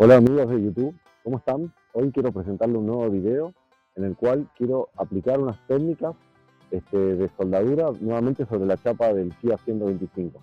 Hola amigos de YouTube, ¿cómo están? Hoy quiero presentarles un nuevo video en el cual quiero aplicar unas técnicas de soldadura nuevamente sobre la chapa del Kia 125.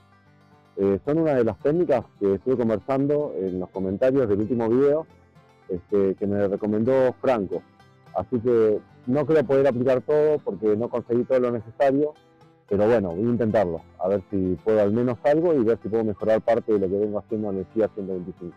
Son una de las técnicas que estuve conversando en los comentarios del último video que me recomendó Franco. Así que no creo poder aplicar todo porque no conseguí todo lo necesario, pero bueno, voy a intentarlo, a ver si puedo al menos algo y ver si puedo mejorar parte de lo que vengo haciendo en el Kia 125.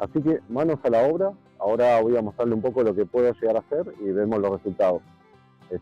Así que manos a la obra, ahora voy a mostrarle un poco lo que puedo llegar a hacer y vemos los resultados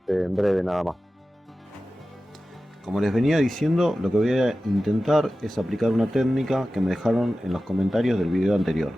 en breve nada más. Como les venía diciendo, lo que voy a intentar es aplicar una técnica que me dejaron en los comentarios del video anterior.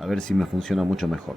A ver si me funciona mucho mejor.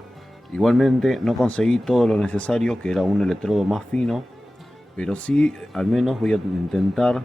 Igualmente no conseguí todo lo necesario, que era un electrodo más fino, pero sí al menos voy a intentar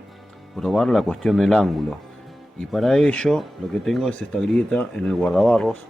probar la cuestión del ángulo. Y para ello lo que tengo es esta grieta en el guardabarros,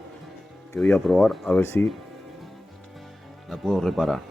que voy a probar a ver si la puedo reparar.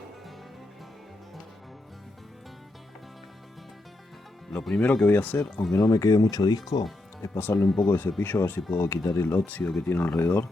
Lo primero que voy a hacer, aunque no me quede mucho disco, es pasarle un poco de cepillo a ver si puedo quitar el óxido que tiene alrededor.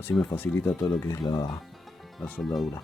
Así me facilita todo lo que es la soldadura.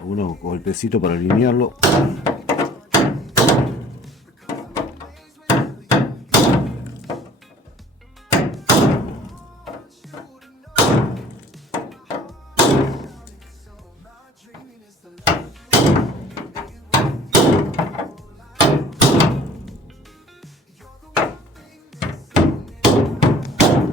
Algunos golpecitos para alinearlo.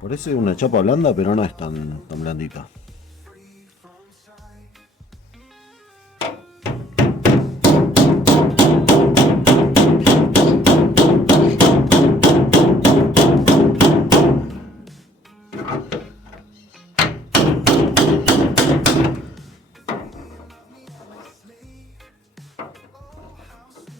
Parece una chapa blanda, pero no es tan blandita.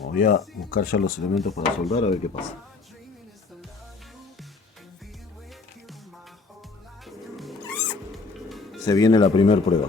Voy a buscar ya los elementos para soldar a ver qué pasa. Se viene la primera prueba.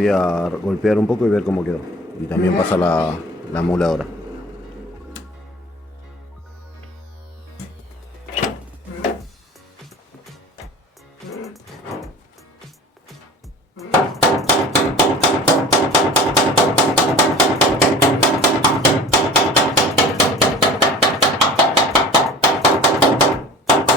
Voy a golpear un poco y ver cómo quedó. Y también pasa la amuladora.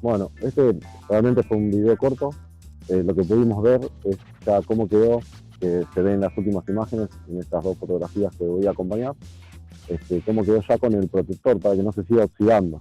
Bueno, este realmente fue un video corto. Lo que pudimos ver es ya cómo quedó, que se ven las últimas imágenes en estas dos fotografías que voy a acompañar, cómo quedó ya con el protector para que no se siga oxidando.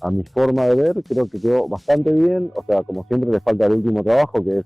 A mi forma de ver, creo que quedó bastante bien. O sea, como siempre le falta el último trabajo, que es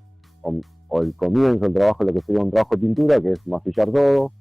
o el comienzo del trabajo, lo que sería un trabajo de pintura, que es masillar todo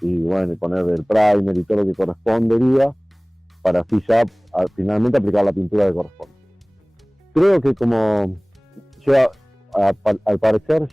y bueno, y poner el primer y todo lo que correspondería para así ya finalmente aplicar la pintura que corresponde. Creo que como lleva, al parecer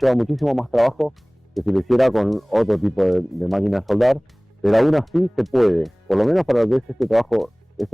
lleva muchísimo más trabajo que si lo hiciera con otro tipo de máquina de soldar, pero aún así se puede, por lo menos para lo que es este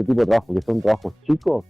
tipo de trabajo, que son trabajos chicos,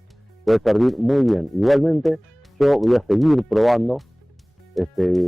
puede servir muy bien. Igualmente, yo voy a seguir probando,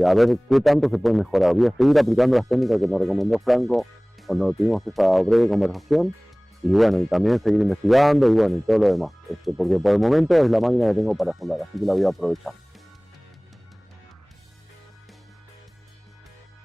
a ver qué tanto se puede mejorar. Voy a seguir aplicando las técnicas que nos recomendó Franco cuando tuvimos esa breve conversación, y bueno, y también seguir investigando y bueno, y todo lo demás, porque por el momento es la máquina que tengo para soldar, así que la voy a aprovechar.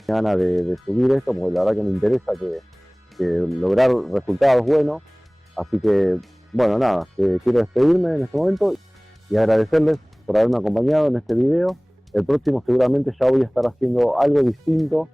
Ganas de subir esto, porque la verdad que me interesa que lograr resultados buenos. Así que, bueno, nada, quiero despedirme en este momento y agradecerles por haberme acompañado en este video. El próximo seguramente ya voy a estar haciendo algo distinto.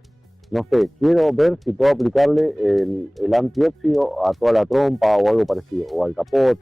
No sé, quiero ver si puedo aplicarle el antióxido a toda la trompa o algo parecido, o al capot,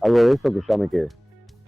algo de eso que ya me quede.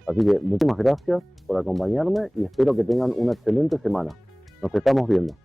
Así que muchísimas gracias por acompañarme y espero que tengan una excelente semana. Nos estamos viendo.